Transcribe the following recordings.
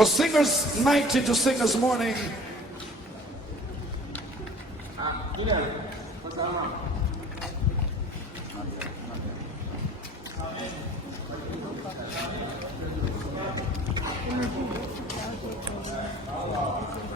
For singers 90 to singers morning.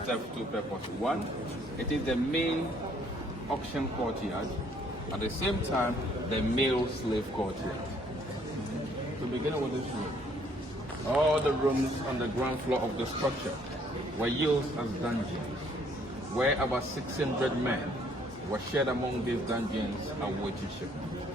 Serve two purposes. One, it is the main auction courtyard. At the same time, the male slave courtyard. To begin with this room, all the rooms on the ground floor of the structure were used as dungeons, where about 600 men were shared among these dungeons awaiting shipment.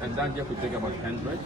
A dungeon could take about 100,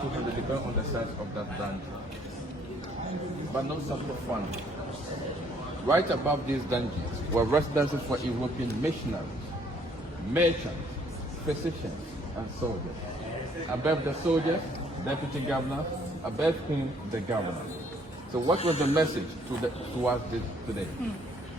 200, depending on the size of that dungeon. But not so fun. Right above these dungeons were residences for European missionaries, merchants, physicians, and soldiers. Above the soldiers, deputy governor, above him, the governor. So what was the message to us today?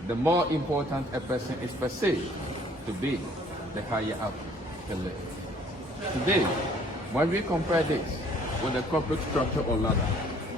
The more important a person is perceived to be, the higher up he lives. Today, when we compare this with the corporate structure or ladder,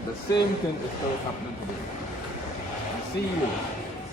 the same thing is still happening today. The CEOs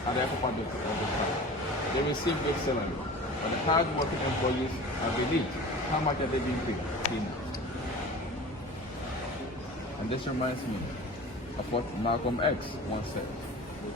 at the airport of the time, they receive good salary, but the hard-working employees are beneath. How much are they being paid? Peanuts. And this reminds me of what Malcolm X once said.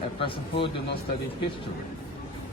A person who does not study history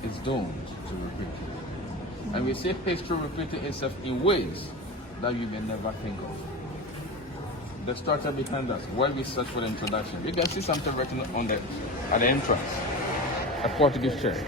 is doomed to repeat it. And we see history repeating itself in ways that you may never think of. The structure behind us, where we search for the introduction, you can see something written on at the entrance, a Portuguese church.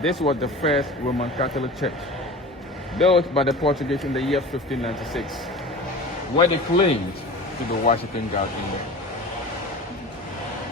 This was the first Roman Catholic church, built by the Portuguese in the year 1596, where they claimed to be worshipping God in there.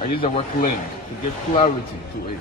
I use the word claimed to give clarity to it.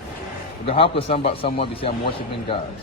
Because how could someone be saying, I'm worshipping God?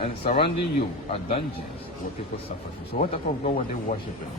And surrounding you are dungeons where people suffer. So what type of God were they worshipping?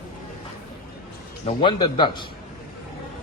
Now when the Dutch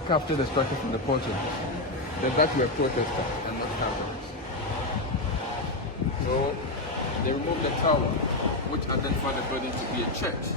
captured the structure from the Portuguese, the Dutch were Protestants and not Catholics. So they removed the tower, which identified the building to be a church.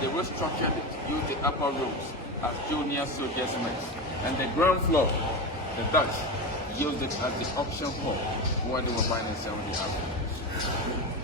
They restructured it, used the upper rooms as junior soldiers' mess. And the ground floor, the Dutch used it as the auction hall where they were buying and selling the alcohol.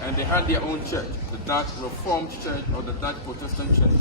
And they had their own church, the Dutch Reformed Church or the Dutch Protestant Church,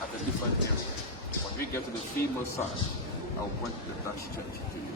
at a different area. When we get to the female side, I will point to the Dutch church to you.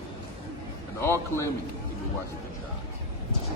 And all claiming to be worshipping God.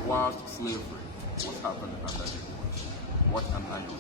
Whilst slavery was happening under the watch. What an irony.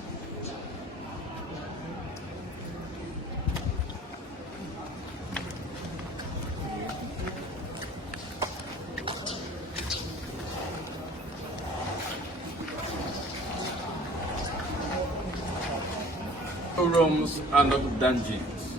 Rooms are not dungeons.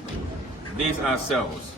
These are cells.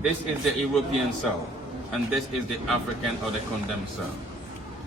This is the European cell, and this is the African or the condemned cell.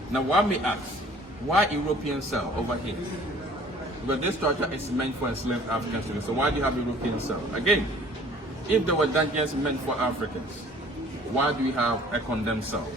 Now one may ask, why European cell over here? Because this structure is meant for enslaved Africans, so why do you have European cell? Again, if there were dungeons meant for Africans, why do we have a condemned cell?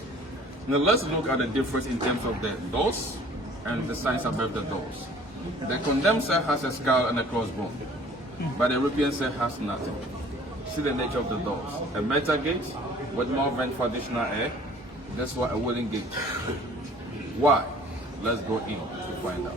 Now let's look at the difference in terms of the doors and the signs above the doors. The condemned cell has a skull and a crossbone, but the European cell has nothing. See the nature of the doors. A metal gate with more vent for additional air. That's why a wooden gate. Why? Let's go in to find out.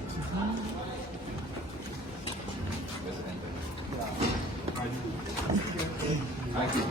Thank you.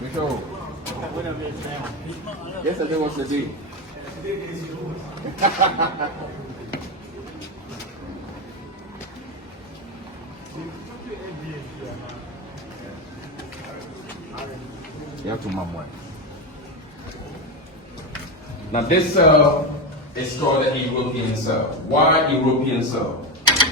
Michael. Yesterday was the day. You have to mom. Now this cell is called the European cell. Why European cell?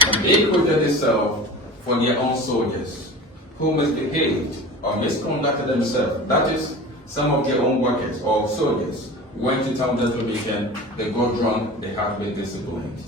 And they created this cell for their own soldiers who misbehaved or misconducted themselves. That is, some of their own workers or soldiers went to town that weekend, they got drunk, they had been disciplined.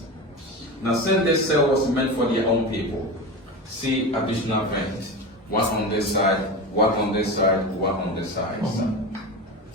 Now since this cell was meant for their own people, see additional vents. One on this side, one on this side, one on this side.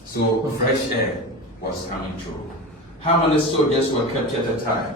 So fresh air was coming through. How many soldiers were kept at a time?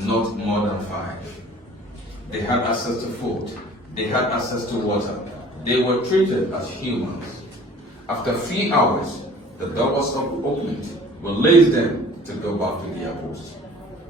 Not more than 5. They had access to food. They had access to water. They were treated as humans. After 3 hours, the door was opened, released them to go back to their post.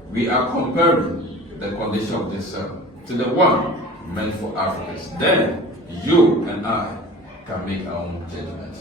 We are comparing the condition of this cell to the one meant for Africans. Then you and I can make our own judgment.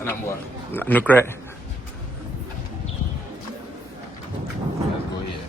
And I'm what? No, great. Let's go here.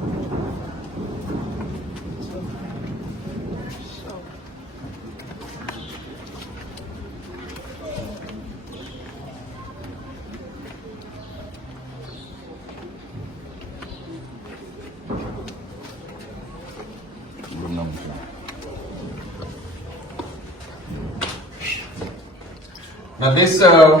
Now this cell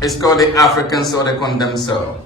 is called the African cell, the condemned cell.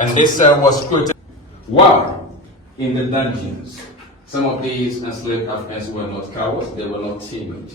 And this cell was created while in the dungeons. Some of these enslaved Africans were not cowards, they were not timid.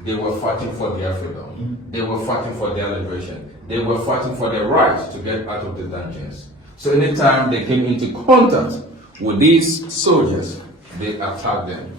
They were fighting for their freedom. They were fighting for their liberation. They were fighting for their right to get out of the dungeons. So anytime they came into contact with these soldiers, they attacked them.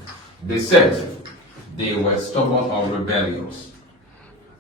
They said they were stubborn or rebellious.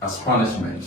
As punishment,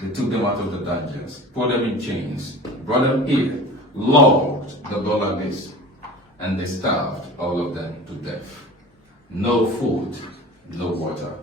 they took them out of the dungeons, put them in chains, brought them here, locked the door like this, and they starved all of them to death. No food, no water.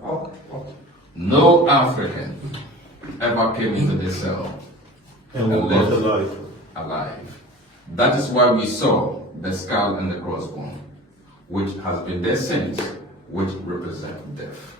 No African ever came into this cell and lived alive. That is why we saw the skull and the crossbone, which has been there since, which represent death.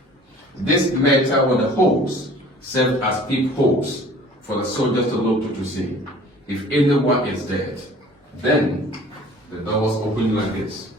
This metal with the holes served as peepholes for the soldiers to look to see if anyone is dead. Then the door was opened like this.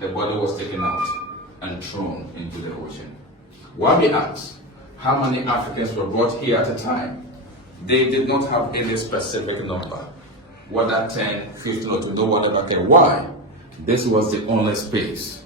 The body was taken out and thrown into the ocean. While we asked how many Africans were brought here at a time, they did not have any specific number. Whether 10, 15, or 20, whatever. Okay, why? This was the only space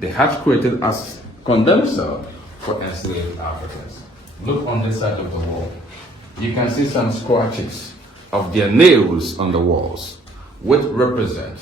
they had created as condemned cell for enslaved Africans. Look on this side of the wall. You can see some scratches of their nails on the walls, which represent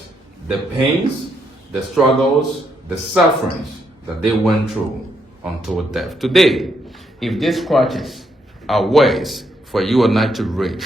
the pains, the struggles, the sufferings that they went through until death. Today, if these scratches are ways for you and I to read,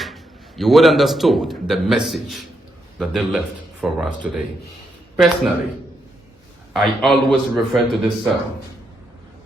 you would understood the message that they left for us today. Personally, I always refer to this cell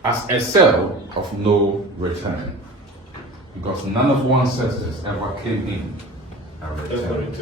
as a cell of no return, because none of one's ancestors ever came in and returned.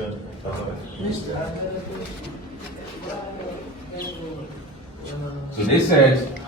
So they said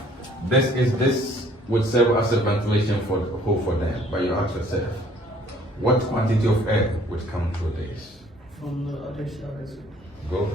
this would serve as a ventilation for hole for them. But you ask yourself, what quantity of air would come through this? From the other side. Good.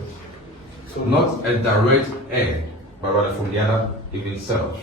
So not a direct air, but rather from the other even cell.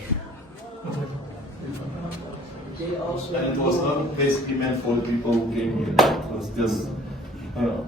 They also And it was not basically meant for the people who came here. It was just, I don't know.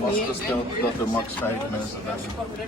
Vastgesteld dat er max 5 mensen zijn.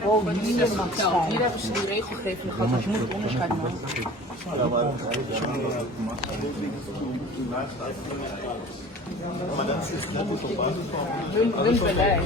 Oh, hier mag staan. Hier hebben ze die regel gegeven gehad, dus je moet het onderscheid maken. Ja, maar dat is net op basis van Hun beleid.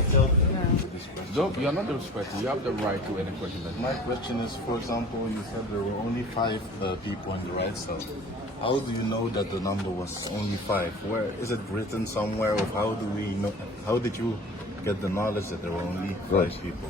So you're not the respected. You have the right to any question that My question is, for example, you said there were only 5 people in the right cell. How do you know that the number was only 5? Where is it written somewhere, or how do we know? How did you get the knowledge that there were only 5 people?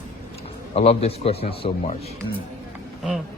I love this question so much.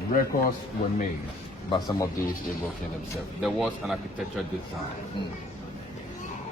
Records were made by some of these Europeans themselves. There was an architecture design.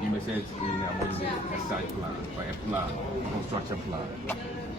You may say it's in a site plan or a plan, a construction plan.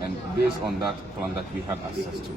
And based on that plan that we had access to,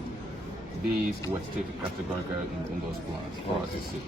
these were stated categorically in those plans for us to see.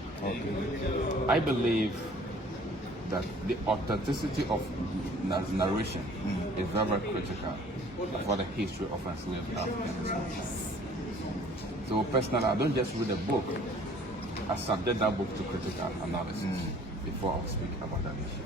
I believe that the authenticity of narration is very, very critical for the history of enslaved Africans. So personally, I don't just read a book. I subject that book to critical analysis before I speak about that issue.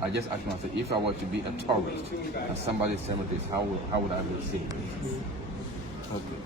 I just ask myself, if I were to be a tourist and somebody said this, how would I be seeing it? Okay,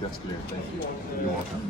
that's clear. Thank you. You're welcome.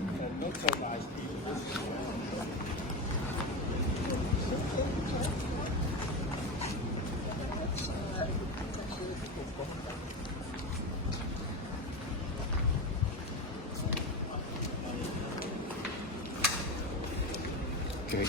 Okay.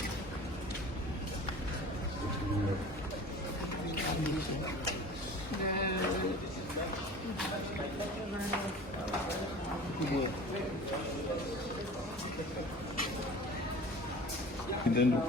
And then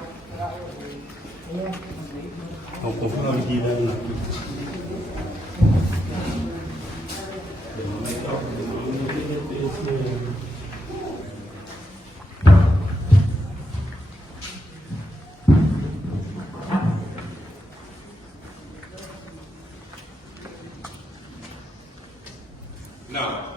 Now,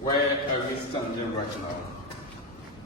where are we standing right now?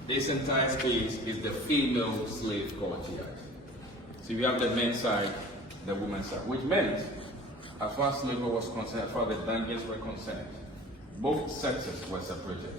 This entire space is the female slave courtyard. So you have the men's side, the women's side, which meant, as far as slavery was concerned, as far as the dungeons were concerned, both sexes were separated.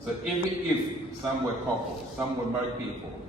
So even if some were couples, some were married people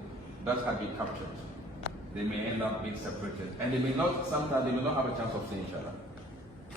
that had been captured, they may end up being separated. And they may not, sometimes they may not have a chance of seeing each other.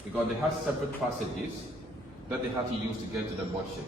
Because they had separate passages that they had to use to get to the board ship.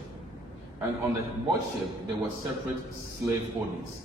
And on the board ship, there were separate slave owners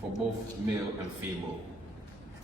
for both male and female.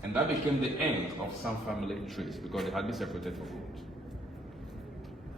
And that became the end of some family trees because they had been separated for good.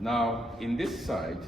Now, in this side,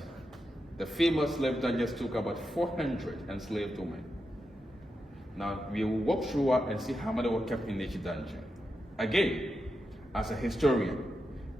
the female slave dungeons took about 400 enslaved women. Now, we will walk through and see how many were kept in each dungeon. Again, as a historian,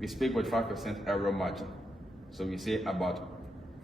we speak with 5% error margin. So we say about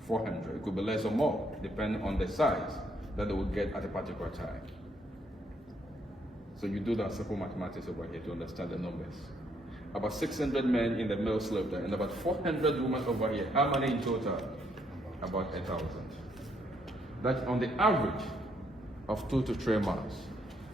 400. It could be less or more, depending on the size that they will get at a particular time. So you do that simple mathematics over here to understand the numbers. About 600 men in the male slave there, and about 400 women over here. How many in total? About 1,000. That on the average of 2 to 3 months,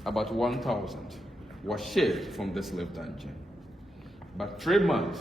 about 1,000 was shaved from the slave dungeon. But 3 months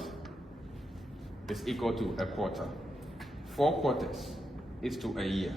is equal to a quarter. 4 quarters is to a year.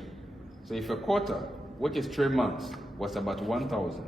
So if a quarter, which is 3 months, was about 1,000,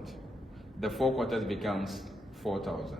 the 4 quarters becomes 4,000.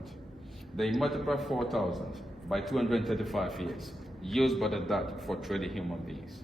Then multiply 4,000 by 235 years, used by the Dutch for trading human beings.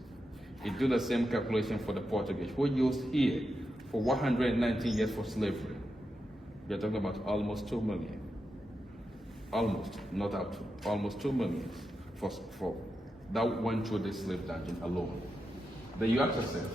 You do the same calculation for the Portuguese, who used here for 119 years for slavery. You're talking about almost 2 million. Almost, not up to, almost 2 million for that went through the slave dungeon alone. Then you ask yourself,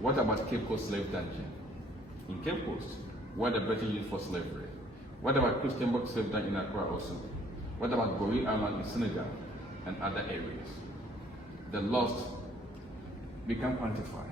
what about Cape Coast slave dungeon? In Cape Coast, where the British used for slavery. What about Christianburg slave dungeon in Accra also? What about Gorée Island in Senegal and other areas? The loss we can quantify.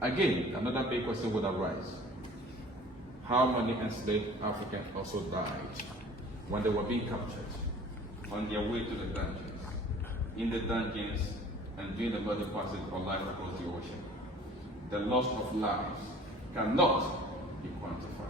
Again, another big question would arise. How many enslaved Africans also died when they were being captured on their way to the dungeons, in the dungeons and during the bloody passage of life across the ocean? The loss of lives cannot be quantified.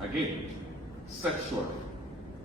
Again, sexually,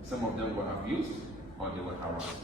some of them were abused or they were harassed.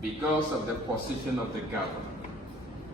Because of the position of the governor,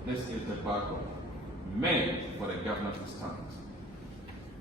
this is the backbone meant for the governor to stand.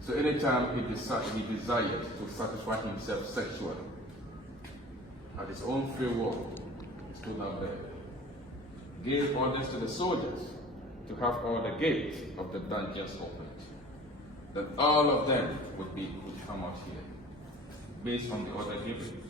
So anytime he desired to satisfy himself sexually, at his own free will, he stood up there, gave orders to the soldiers to have all the gates of the dungeons opened. That all of them would come out here, based on the order given.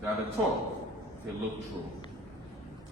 That at the top, they looked through,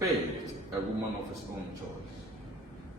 picked a woman of his own choice.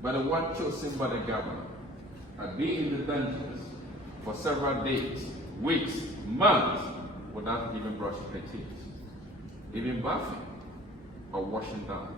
But the one chosen by the governor had been in the dungeons for several days, weeks, months, without even brushing her teeth, even bathing or washing down.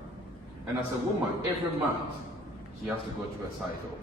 And as a woman, every month, she has to go through a cycle.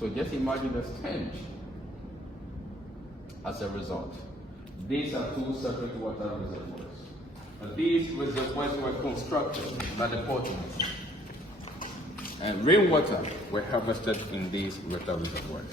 So just imagine the stench as a result. These are 2 separate water reservoirs. And these reservoirs were constructed by the Portuguese. And rainwater were harvested in these water reservoirs.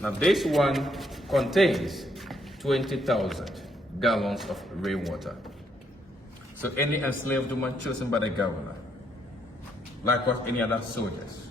Now this one contains 20,000 gallons of rainwater. So any enslaved woman chosen by the governor, likewise any other soldiers,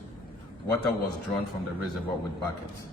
water was drawn from the reservoir with buckets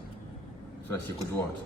so that she could what?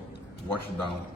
wash down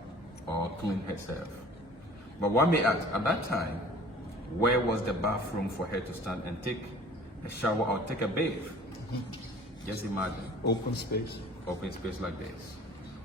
or clean herself. But one may ask, at that time, where was the bathroom for her to stand and take a shower or take a bath? Just imagine. Open space. Open space like this.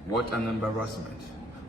What an embarrassment.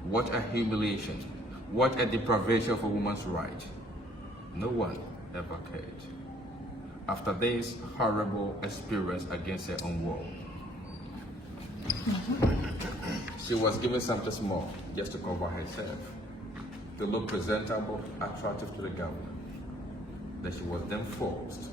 What a humiliation. What a deprivation of a woman's right. No one ever cared. After this horrible experience against her own world, she was given something small just to cover herself, to look presentable, attractive to the governor. That she was then forced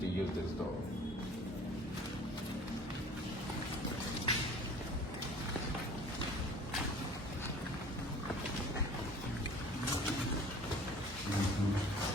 to use this door.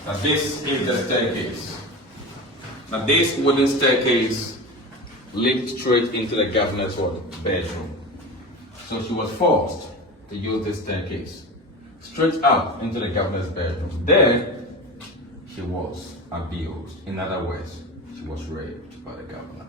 Now this is the staircase. Now this wooden staircase leads straight into the governor's bedroom. So she was forced to use this staircase straight up into the governor's bedroom. There she was abused. In other words, she was raped by the governor.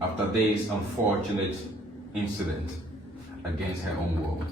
After this unfortunate incident against her own will,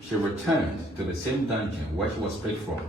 she returned to the same dungeon where she was picked from,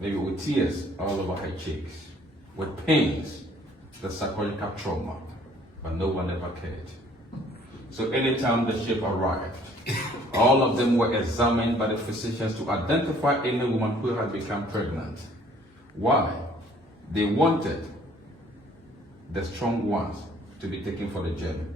maybe with tears all over her cheeks, with pains, the psychological trauma, but no one ever cared. So anytime the ship arrived, all of them were examined by the physicians to identify any woman who had become pregnant. Why? They wanted the strong ones to be taken for the journey,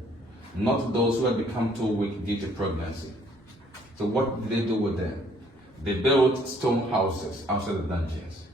not those who had become too weak due to pregnancy. So what did they do with them? They built stone houses outside the dungeons,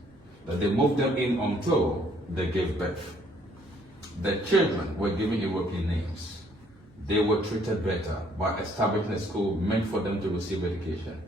that they moved them in until they gave birth. The children were given European names. They were treated better by establishing a school meant for them to receive education.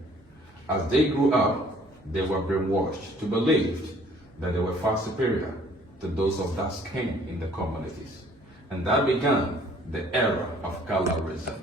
As they grew up, they were brainwashed to believe that they were far superior to those of that skin in the communities. And that began the era of colorism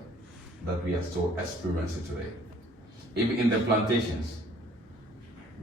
that we are still experiencing today. Even in the plantations,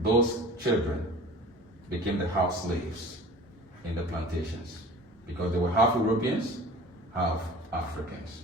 those children became the house slaves in the plantations because they were half Europeans, half Africans.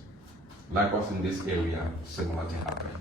Like us in this area, similar thing happened.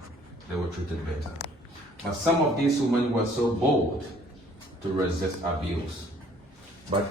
They were treated better. But some of these women were so bold to resist abuse. But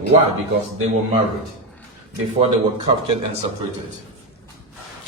why? Because they were married before they were captured and separated.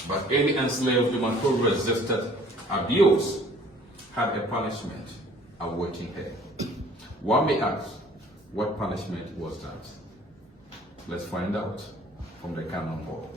But any enslaved woman who resisted abuse had a punishment awaiting her. One may ask, what punishment was that? Let's find out from the canon hall.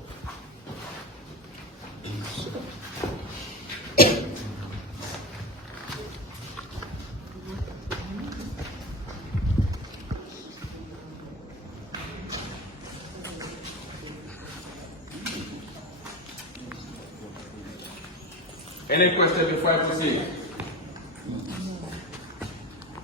Any question before I proceed?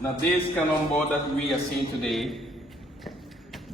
Now this cannonball that we are seeing today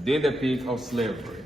did the peak of slavery.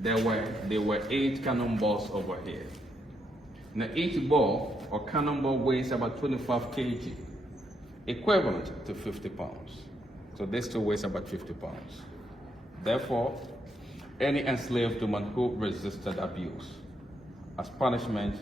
There were 8 cannonballs over here. Now each ball or cannonball weighs about 25 kg, equivalent to 50 pounds. So this still weighs about 50 pounds. Therefore, any enslaved woman who resisted abuse, as punishment,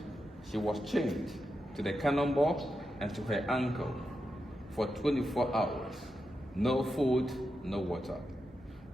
she was chained to the cannonball and to her ankle for 24 hours. No food, no water.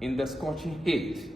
In the scorching heat,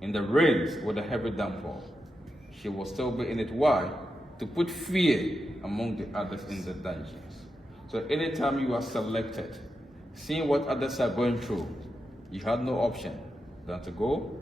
in the rains with a heavy downpour, she will still be in it. Why? To put fear among the others in the dungeons. So anytime you are selected, seeing what others are going through, you had no option than to go,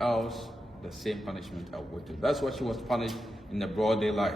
else the same punishment awaited. That's why she was punished in the broad daylight,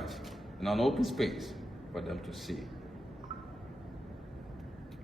in an open space for them to see.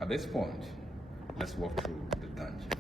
At this point, let's walk through the dungeons.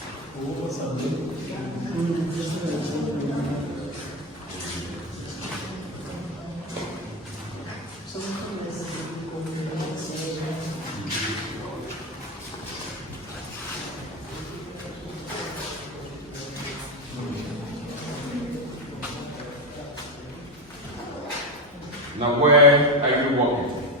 Now, where are you walking?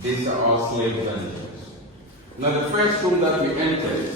These are all slave dungeons. Now, the first room that we entered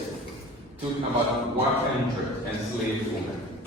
took about 100 enslaved women.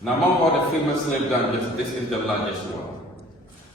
Now, among all the famous slave dungeons, this is the largest one.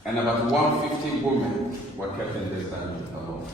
And about 150 women were kept in this dungeon alone.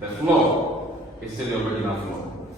The floor is still the original floor.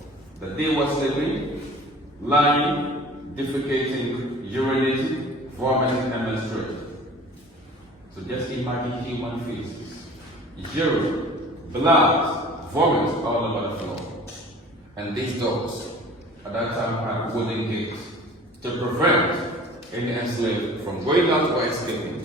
That they were sleeping, lying, defecating, urinating, vomiting, and menstruating. So just imagine human feces, urine, blood, vomit all over the floor. And these doors at that time had wooden gates to prevent any enslaved from going out or escaping.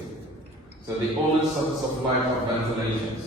So the only sources of light or ventilation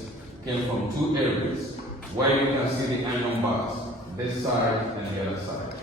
came from two areas where you can see the iron bars, this side and the other side.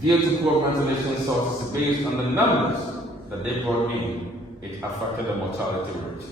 Due to poor ventilation sources based on the numbers that they brought in, it affected the mortality rate.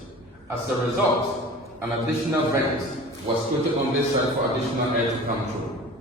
As a result, an additional vent was put on this side for additional air to come through.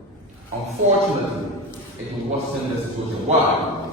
Unfortunately, it worsened the situation. Why?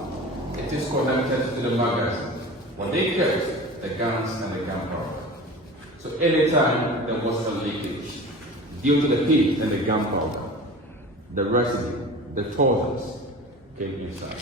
It is connected to the magazine, where they kept the guns and the gunpowder. So anytime there was a leakage, due to the heat and the gunpowder, the residue, the toxins came inside,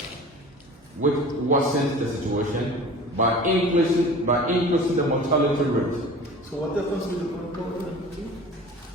which worsened the situation by increasing the mortality rate. So what happens with the gunpowder?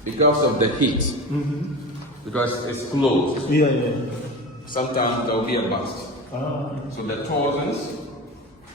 Because of the heat, because it's closed. Yeah. Sometimes there will be a burst. So the toxins,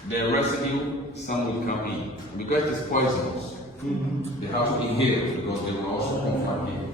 the residue, some will come in. Because it's poisonous, they have to inhale because they will also contaminate.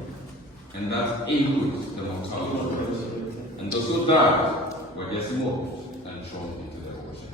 And that increased the mortality rate. And those who died were just moved and thrown into the ocean.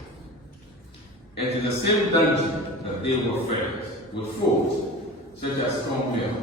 It is the same dungeon that they were fed with food, such as cornmeal,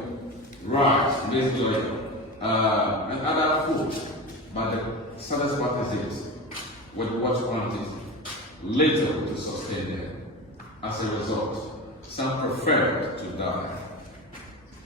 rice, maize oil, and other food. But the saddest part is this, with what quantity, little to sustain them. As a result, some preferred to die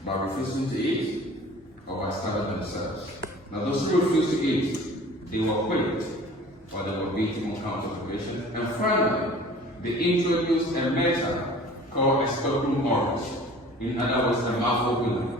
by refusing to eat or by starving themselves. Now those who refused to eat, they were whipped or they were beaten on count of occasions. And finally, they introduced a method called a spoken orange. In other words, a mouth opener,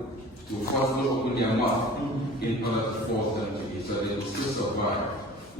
to forcefully open their mouth in order to force them to eat, so they would still survive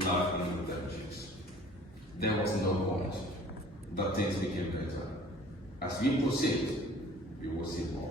life in the dungeons. There was no point that things became better. As we proceed, we will see more.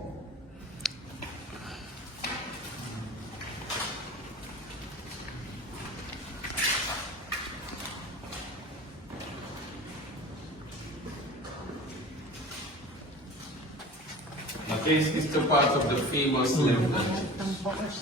Now this is the part of the famous slave dungeons.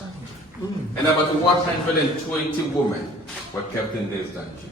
And about 120 women were kept in this dungeon.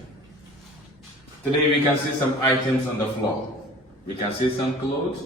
Today we can see some items on the floor. We can see some clothes.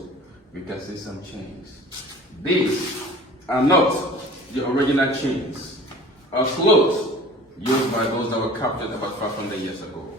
We can see some chains. These are not the original chains or clothes used by those that were captured about 500 years ago.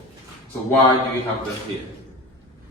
So why do you have them here?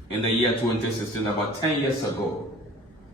In the year 2016, about 10 years ago,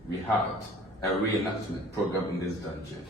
we had a reenactment program in this dungeon,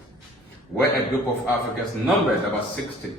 where a group of Africans numbered about 60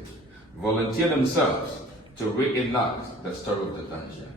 volunteered themselves to reenact the story of the dungeon.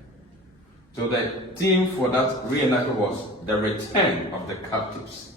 So the theme for that reenactment was the return of the captives.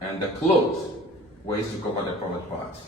And the clothes were used to cover the private parts.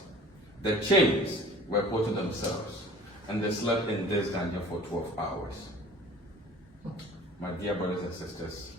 The chains were put to themselves, and they slept in this dungeon for 12 hours. My dear brothers and sisters,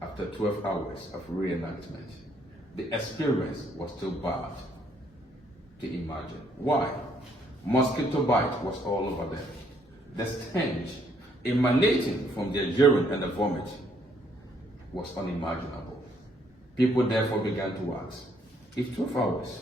after 12 hours of reenactment, the experience was too bad to imagine. Why? Mosquito bite was all over them. The stench emanating from their urine and the vomit was unimaginable. People therefore began to ask, if 12 hours,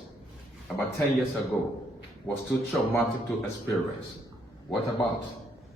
about 10 years ago, was too traumatic to experience, what about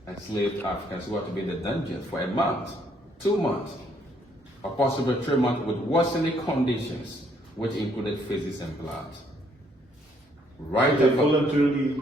enslaved Africans who had to be in the dungeon for a month, 2 months, or possibly 3 months with worsening conditions, which included feces and blood? Right They above, voluntarily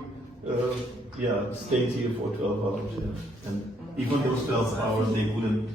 stayed here for 12 hours, and even those 12 hours they wouldn't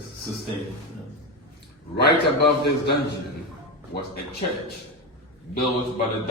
sustain. right above this dungeon was a church built by the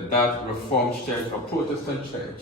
Dutch Reformed Church or Protestant Church,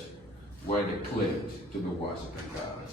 where they claimed to be worshiping God.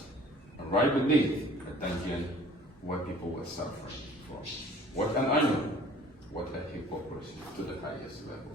And right beneath the dungeon where people were suffering from. What an honor, what a hypocrisy to the highest level.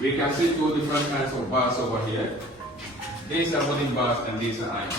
We can see two different kinds of bars over here. These are wooden bars and these are iron.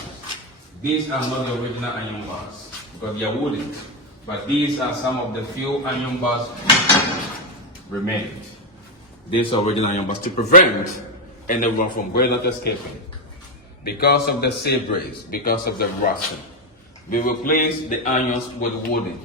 These are not the original iron bars because they are wooden. But these are some of the few iron bars remained. These are original iron bars to prevent anyone from going out escaping. Because of the sea breeze, because of the rusting, we replaced the irons with wooden.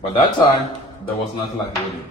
But that time, there was nothing like wooden.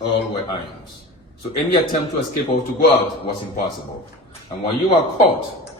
All were irons. So any attempt to escape or to go out was impossible. And when you are caught,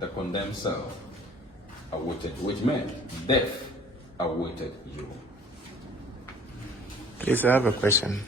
the condemned cell awaited, which meant death awaited you. Please, I have a question.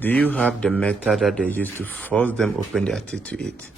Do you have the method that they use to force them open their teeth to eat?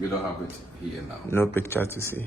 We don't have it here now. No picture to see.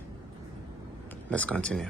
Let's continue.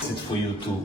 It's for you to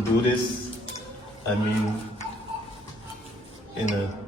do this. I mean, in a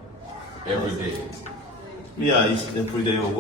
Every day. yeah, it's every day or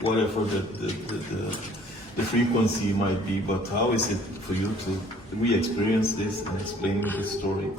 whatever the frequency might be. But how is it for you to re-experience this and explain me this story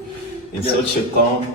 in such a calm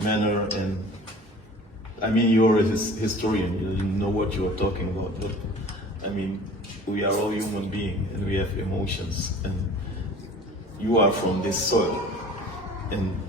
manner? And I mean, you're a historian. You know what you are talking about. But I mean, we are all human beings and we have emotions. And you are from this soil, and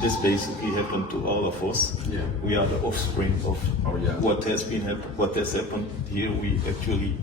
this basically happened to all of us. Yeah. We are the offspring of yeah. what has happened here. We actually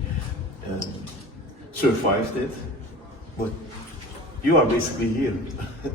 survived it, but you are basically here,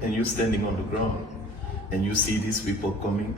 and you're standing on the ground, and you see these people coming.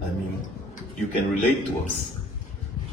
I mean, you can relate to us,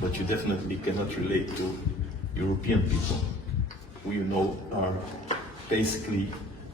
but you definitely cannot relate to European people, who you know are basically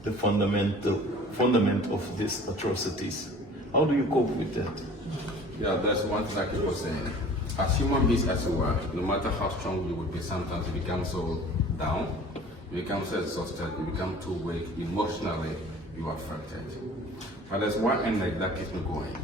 the fundament of these atrocities. How do you cope with that? Yeah, that's one thing I keep on saying. As human beings as we are, no matter how strong we would be, sometimes we become so down, you become so exhausted, you become too weak, emotionally you are affected. But there's one energy that keeps me going,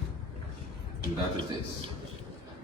and that is this.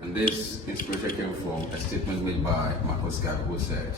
And this inspiration came from a statement made by Marcus Garvey, who said,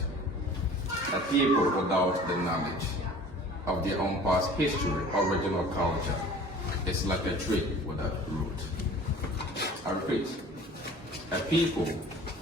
"A people without the knowledge of their own past history or regional culture is like a tree without root." I repeat, a people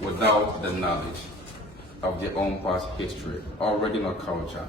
without the knowledge of their own past history or regional culture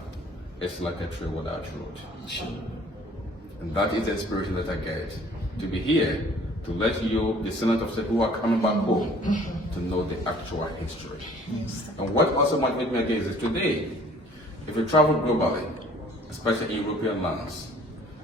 is like a tree without root. And that is the inspiration that I get to be here to let you, descendants of Seth who are coming back home, to know the actual history. And what also motivates me again is today, if you travel globally, especially in European lands,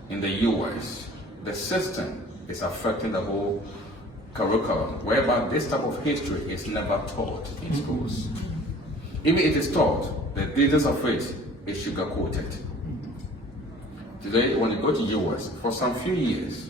in the US, the system is affecting the whole curriculum, whereby this type of history is never taught in schools. Even if it is taught, the details of it is sugar-coated. Today, when you go to US, for some few years,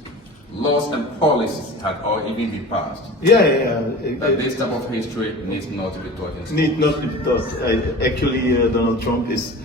laws and policies had all even been passed. That this type of history needs not to be taught in schools. Need not to be taught. Actually, Donald Trump is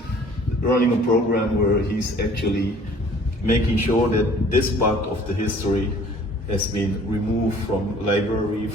running a program where he's actually making sure that this part of the history has been removed from library,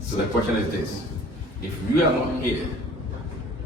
So the question is this: if we are not here,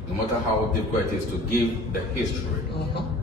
no matter how difficult it is to give the history,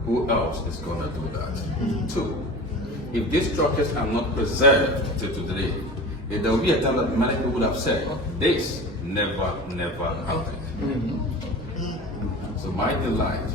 who else is going to do that? Two, if these structures are not preserved till today, if there will be a time that many people would have said, this never happened. So my delight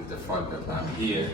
is the fact that I'm here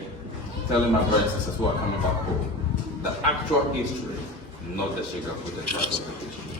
telling my brothers and sisters who are coming back home the actual history, not the sugar-coated part of the history.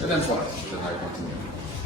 And then what? Then I continue.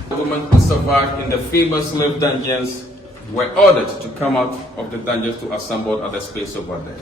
The women who survived in the female slave dungeons were ordered to come out of the dungeons to assemble at the space over there.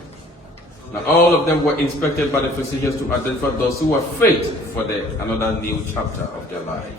Now all of them were inspected by the physicians to identify those who were fit for another new chapter of their life,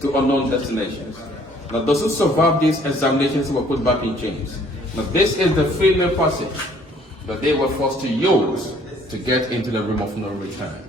to unknown destinations. Now those who survived these examinations were put back in chains. Now this is the female passage that they were forced to use to get into the room of no return,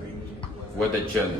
where the journey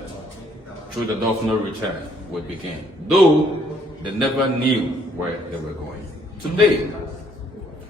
through the door of no return would begin, though they never knew where they were going. Today,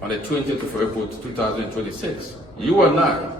on the 20th of April 2026, you and I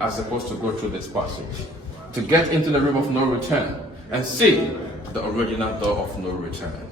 are supposed to go through this passage to get into the room of no return and see the original door of no return.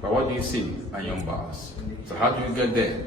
But what do you see? Iron bars. So how do you get there?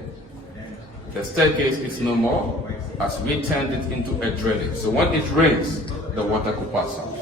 The staircase is no more, as we turned it into a drainage. So when it rains, the water could pass out.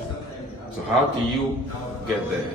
So how do you get there?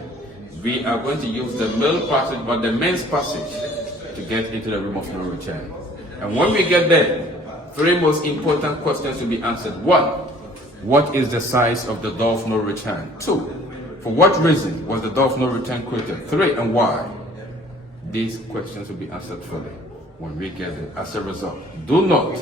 We are going to use the middle passage, but the men's passage, to get into the room of no return. And when we get there, three most important questions will be answered. One, what is the size of the door of no return? Two, for what reason was the door of no return created? Three, and why? These questions will be answered fully when we get there. As a result, do not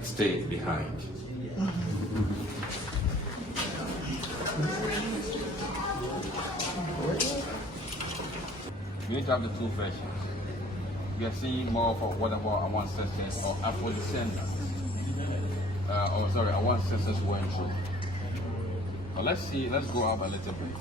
stay behind. We need to have the two versions. We are seeing more of what about our ancestors or Afro descendants. Our ancestors went through. But let's go up a little bit.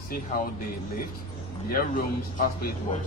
See how they lived, their rooms, how space was,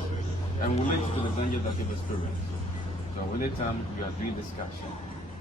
and relate it to the danger that they've experienced. So anytime we are doing discussion,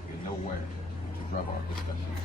we know where to drop our discussion.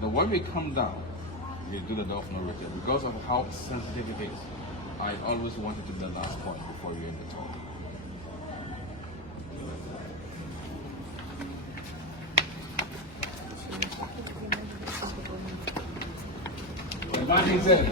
Now when we come down, we do the door of no return. Because of how sensitive it is, I always want it to be the last point before you end the talk. Imagine that.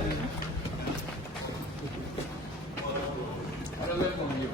I don't know from you.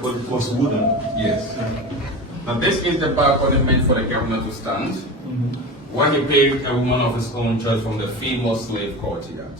But it was wooden. Yes. Now this is the balcony meant for the governor to stand when he paid a woman of his own choice from the female slave courtyard.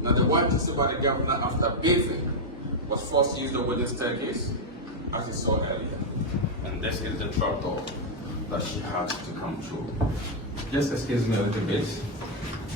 Now the wife to by the governor after bathing was forced to use the wooden staircase, as you saw earlier. And this is the trapdoor that she had to come through. Just excuse me a little bit.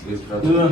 Please, brother.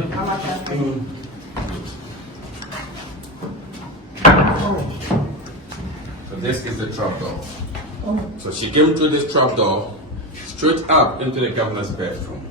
So this is the trapdoor. So she came through this trapdoor straight up into the governor's bedroom.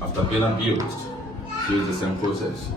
After being abused, she used the same process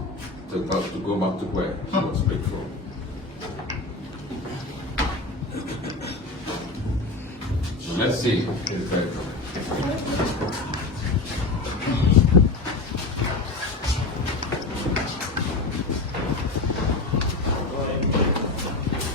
to go back to where she was picked from. So let's see his bedroom.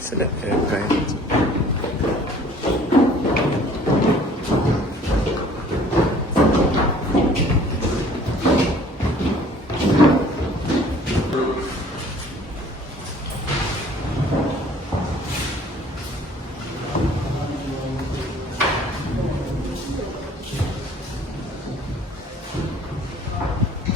Select airplane.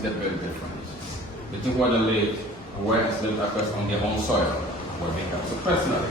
They're very different. Between where they live and where enslaved occurs on their own soil, where they have. So personally,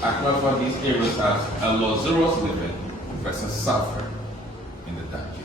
I classify these areas as a luxurious living versus suffering in the dark years.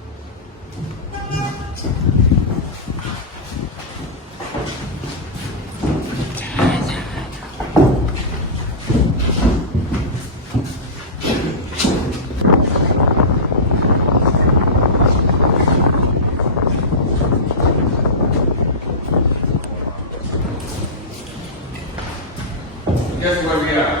Guess where we are?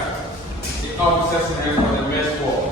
The officers and the mess hall,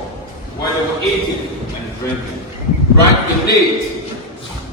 where they were eating and drinking. Right beneath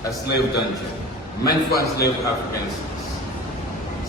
a slave dungeon, meant for enslaved Africans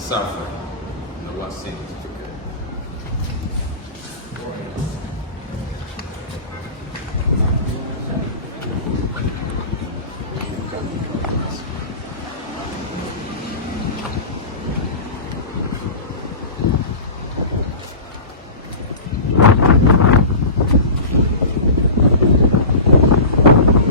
suffering. No one seems to care.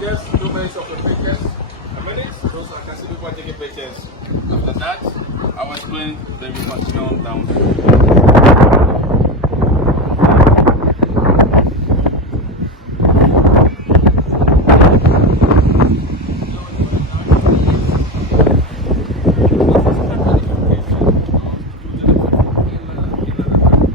Just 2 minutes of the pictures. A minute, those are considered before taking pictures. After that, I will explain the reconstruction down there.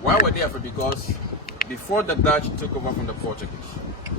Why were they afraid? Because before the Dutch took over from the Portuguese,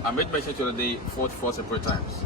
I made mention to that they fought 4 separate times.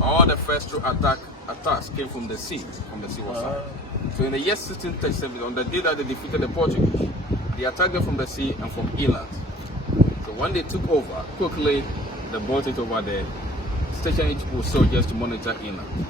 All the first two attacks came from the sea side. So in the year 1637, on the day that they defeated the Portuguese, they attacked them from the sea and from inland. So when they took over, quickly they brought it over there, stationed it with soldiers to monitor inland.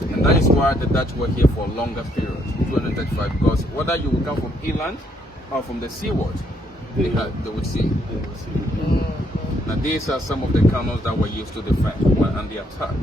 And that is why the Dutch were here for a longer period, 235, because whether you would come from inland or from the seaward, they would see. Now these are some of the cannons that were used to defend and the attack.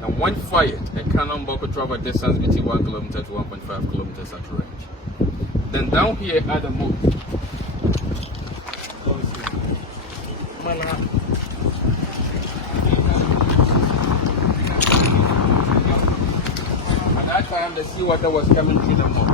Now when fired, a cannonball could travel a distance between 1 kilometer to 1.5 kilometers at range. Then down here at the moat, at that time the seawater was coming through the moat.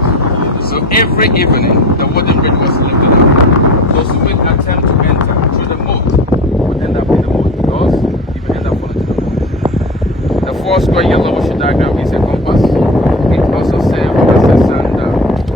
So every evening the wooden bridge was lifted up. Those who would attempt to enter through the moat would end up in the moat, because if you end up falling to the moat. The 4 square yellowish diagram is a compass. It also serves as a sundial.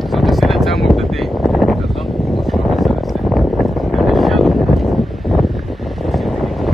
So to see the time of the day, the long pole was represented and the shadow.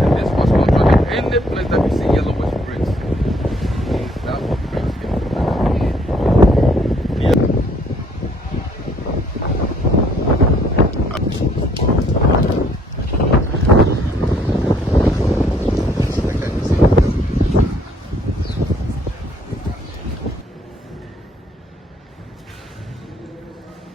And this was controlled. Any place that you see yellowish bricks, that was bricks.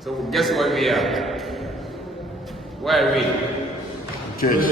So guess where we are? Where are we? Church.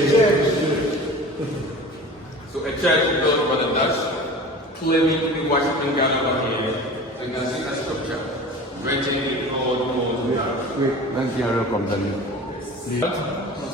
So a church built by the Dutch, claiming to be worshiping God over here. You can see a scripture written in old. Let's get a company.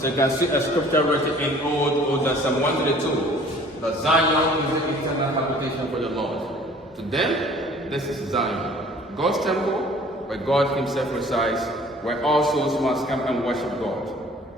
So you can see a scripture written in old Psalm 122. The Zion is the eternal habitation for the Lord. To them, this is Zion, God's temple, where God himself resides, where all souls must come and worship God.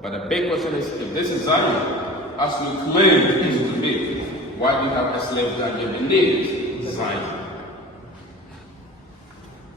But the big question is, if this is Zion, as we claim it to be, why do you have a slave that you beneath Zion?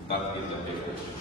That is the big question.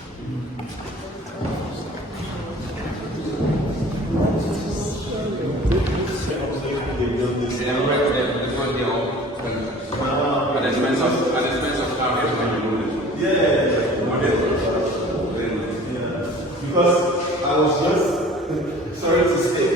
Because I was just sorry to say,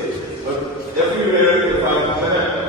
but everywhere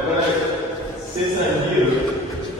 when I sit and hear,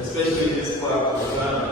especially this part of Ghana,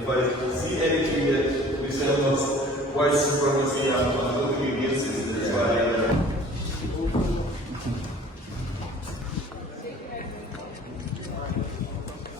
if I see anything that resembles white supremacy, I'm looking against it. That's why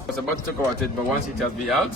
I was about to talk about it, but once it has been out,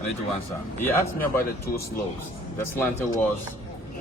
I need to answer. He asked me about the 2 slopes. The slanting was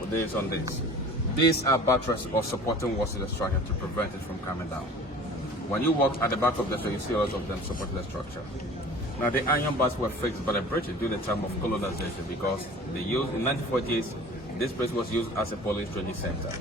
this on this. These are buttress or supporting walls in the structure to prevent it from coming down. When you walk at the back of the structure, you see a lot of them supporting the structure. Now the iron bars were fixed by the British during the time of colonization, because they used in 1948. This place was used as a police training center.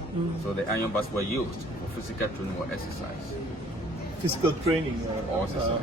So the iron bars were used for physical training or exercise. physical training Or exercise.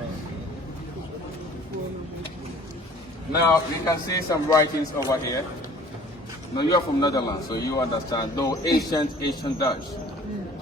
Now you can see some writings over here. Now you are from Netherlands, so you understand. Though ancient Dutch,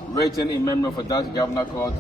written in memory of a Dutch governor called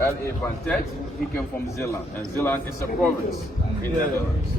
L.A. Van Tet. He came from Zeeland, and Zeeland is a province in Netherlands.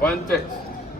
Van Tet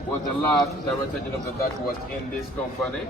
was the last director general of the Dutch West Indies Company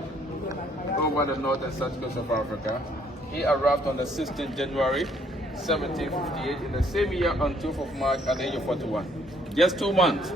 over the north and south coast of Africa. He arrived on the 16th January 1758 in the same year on 12th of March at the age of 41. Just 2 months,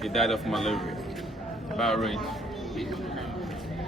he died of malaria.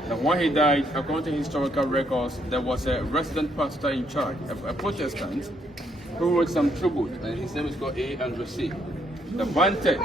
Now, when he died, according to historical records, there was a resident pastor in charge, a Protestant, who wrote some tribute, and his name is called A. Andrew C. The Van Tet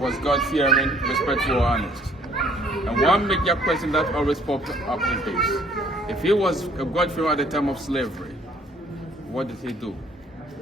was God-fearing, respectful, or honest? And one major question that always popped up is this. If he was a God-fearer at the time of slavery, what did he do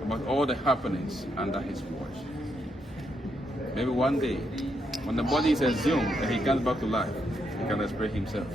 about all the happenings under his watch? Maybe one day, when the body is exhumed and he comes back to life, he can express himself.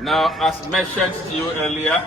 Now, as mentioned to you earlier,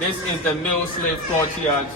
this is the male slave courtyard.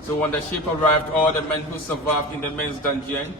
So when the ship arrived, all the men who survived in the men's dungeon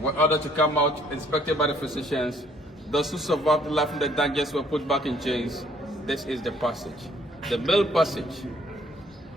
were ordered to come out, inspected by the physicians. Those who survived life in the dungeons were put back in chains. This is the passage, the male passage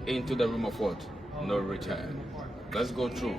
into the room of what? No return. Let's go through.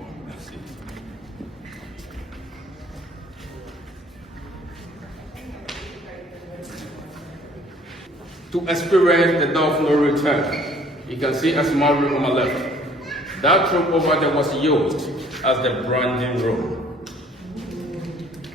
To experience the door of no return, you can see a small room on my left. That room over there was used as the branding room,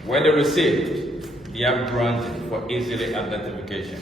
where they received their branding for easily identification.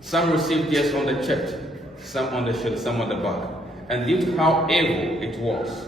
Some received theirs on the chest, some on the shoulder, some on the back. And due to how evil it was,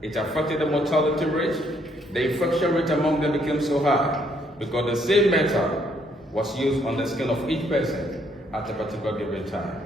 it affected the mortality rate. The infection rate among them became so high because the same metal was used on the skin of each person at a particular given time.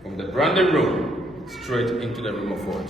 From the branding room straight into the room of what?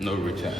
No return.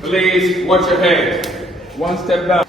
Please watch your head. One step down.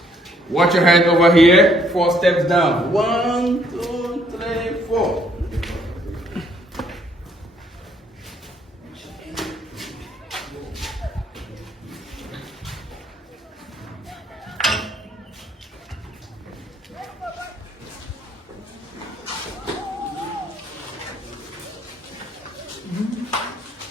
Watch your head over here. 4 steps down. 1, 2, 3, 4.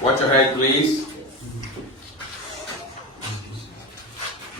Watch your head, please.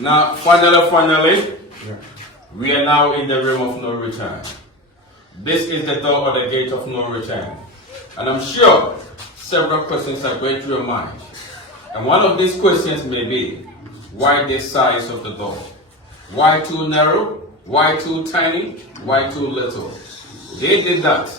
Now, finally, we are now in the room of no return. This is the door or the gate of no return. And I'm sure several questions are going through your mind. And one of these questions may be, why this size of the door? Why too narrow? Why too tiny? Why too little? They did that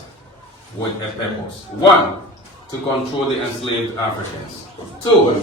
with a purpose. 1, to control the enslaved Africans. 2,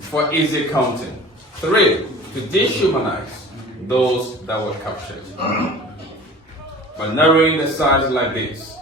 for easy counting. 3, to dehumanize those that were captured. But narrowing the size like this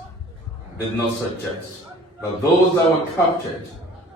did not suggest that those that were captured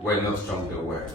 were not strongly aware.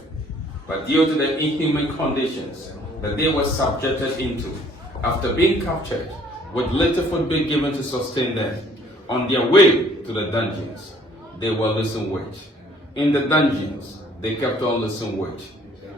But due to the inhuman conditions that they were subjected into, after being captured, with little food being given to sustain them, on their way to the dungeons, they were losing weight. In the dungeons, they kept on losing weight.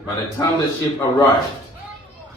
By the time the ship arrived,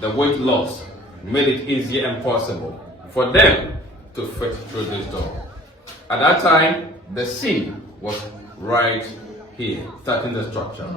the weight loss made it easier and possible for them to fit through this door. At that time, the sea was right here, starting the structure.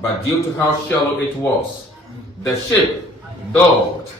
But due to how shallow it was, the ship docked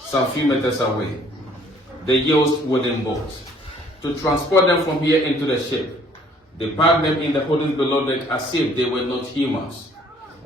some few meters away. They used wooden boats to transport them from here into the ship. They packed them in the holdings below deck as if they were not humans.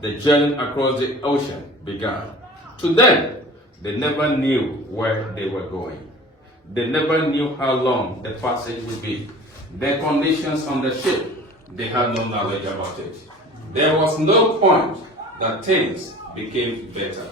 The journey across the ocean began. To them, they never knew where they were going. They never knew how long the passage would be. Their conditions on the ship, they had no knowledge about it. There was no point that things became better,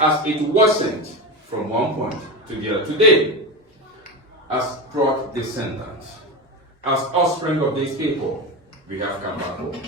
as it wasn't from one point to the other. Today, as broad descendants, as offspring of these people, we have come back home.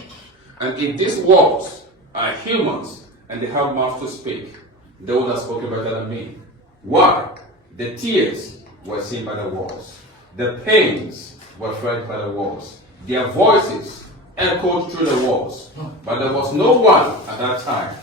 And if these walls are humans and they have mouth to speak, they would have spoken better than me. Why? The tears were seen by the walls. The pains were felt by the walls. Their voices echoed through the walls. But there was no one at that time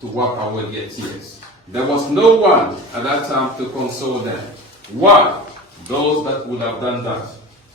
to wipe away their tears. There was no one at that time to console them. Why? Those that would have done that,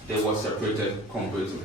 they were separated completely.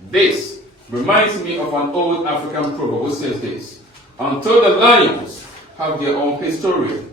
This reminds me of an old African proverb which says this: Until the lions have their own historian,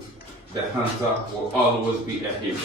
the hunter will always be a hero.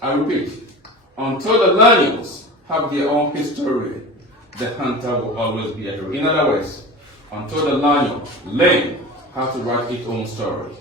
I repeat, until the lions have their own historian, the hunter will always be a hero. In other words, until the lion learns how to write its own story,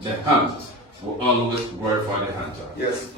the hunt will always glorify the hunter. Yes.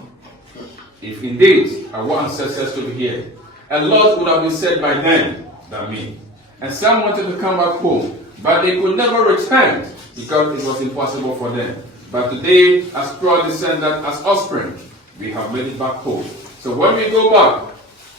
If indeed our ancestors to be here, a lot would have been said by them than me. And some wanted to come back home, but they could never return because it was impossible for them. But today, as proud descendants, as offspring, we have made it back home. So when we go back,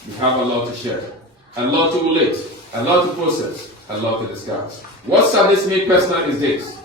we have a lot to share, a lot to relate, a lot to process, a lot to discuss. What saddens me personally is this.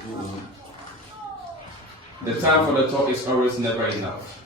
The time for the talk is always never enough.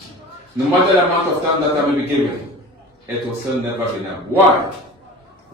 No matter the amount of time that I may be given, it will still never be enough. Why?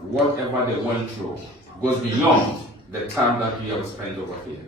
Whatever they went through goes beyond the time that we have spent over here.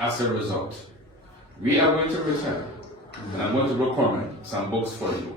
As a result, we are going to return, and I'm going to recommend some books for you.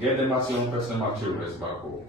Get them as your own personal materials back home.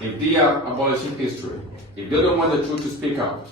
If they are abolishing history, if they don't want the truth to speak out,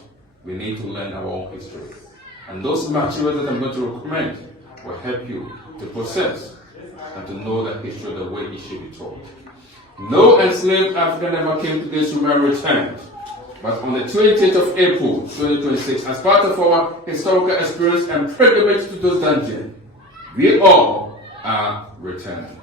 we need to learn our own history. And those materials that I'm going to recommend will help you to process and to know the history the way it should be told. No enslaved African ever came to this room and returned. But on the 28th of April 2026, as part of our historical experience and pilgrimage to those dungeons, we all are returning.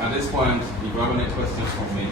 At this point, if you have any questions for me,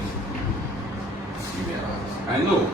you may ask. I know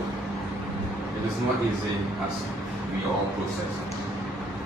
it is not easy as we all process.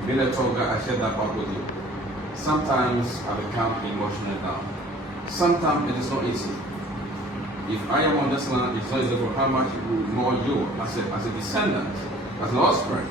Being a tour guide, I share that part with you. Sometimes I become emotional down. Sometimes it is not easy. If I am on this land, it's not easy for how much more you, as a descendant, as an offspring,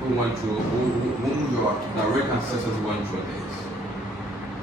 who went through, whom your direct ancestors went through this.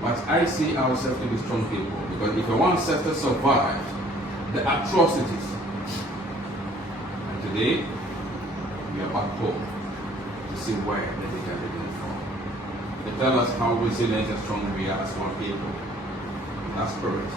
But I see ourselves to be strong people, because if our ancestors survived the atrocities, and today we are back home to see where they began living from. They tell us how resilient and strong we are as one people. That spirit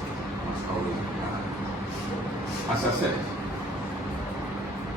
must always be high. As I said,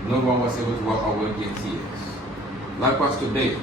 no one was able to wipe away their tears. Likewise today,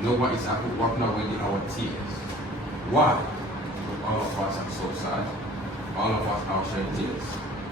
no one is able to wipe away our tears. Why? All of us are so sad. All of us are shedding tears.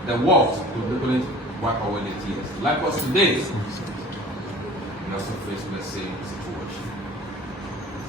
The world couldn't wipe away the tears. Likewise today, we also face the same situation.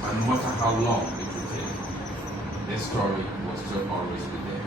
And no matter how long it will take, this story will still always be there.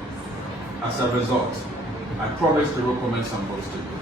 As a result, I promise to recommend some books to you.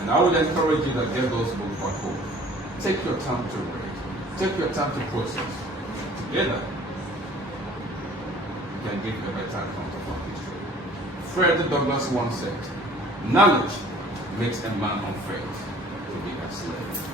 And I would encourage you to get those books back home. Take your time to read. Take your time to process. Together, you can give a better account of our history. Fred Douglass once said, knowledge makes a man unfit to be a slave.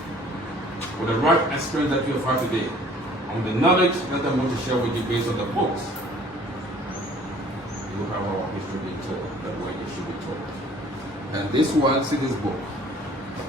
With the right experience that you have had today, and the knowledge that I'm going to share with you based on the books, you will have our history being told the way it should be told. And this one, see this book,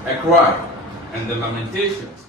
A Cry and the Lamentations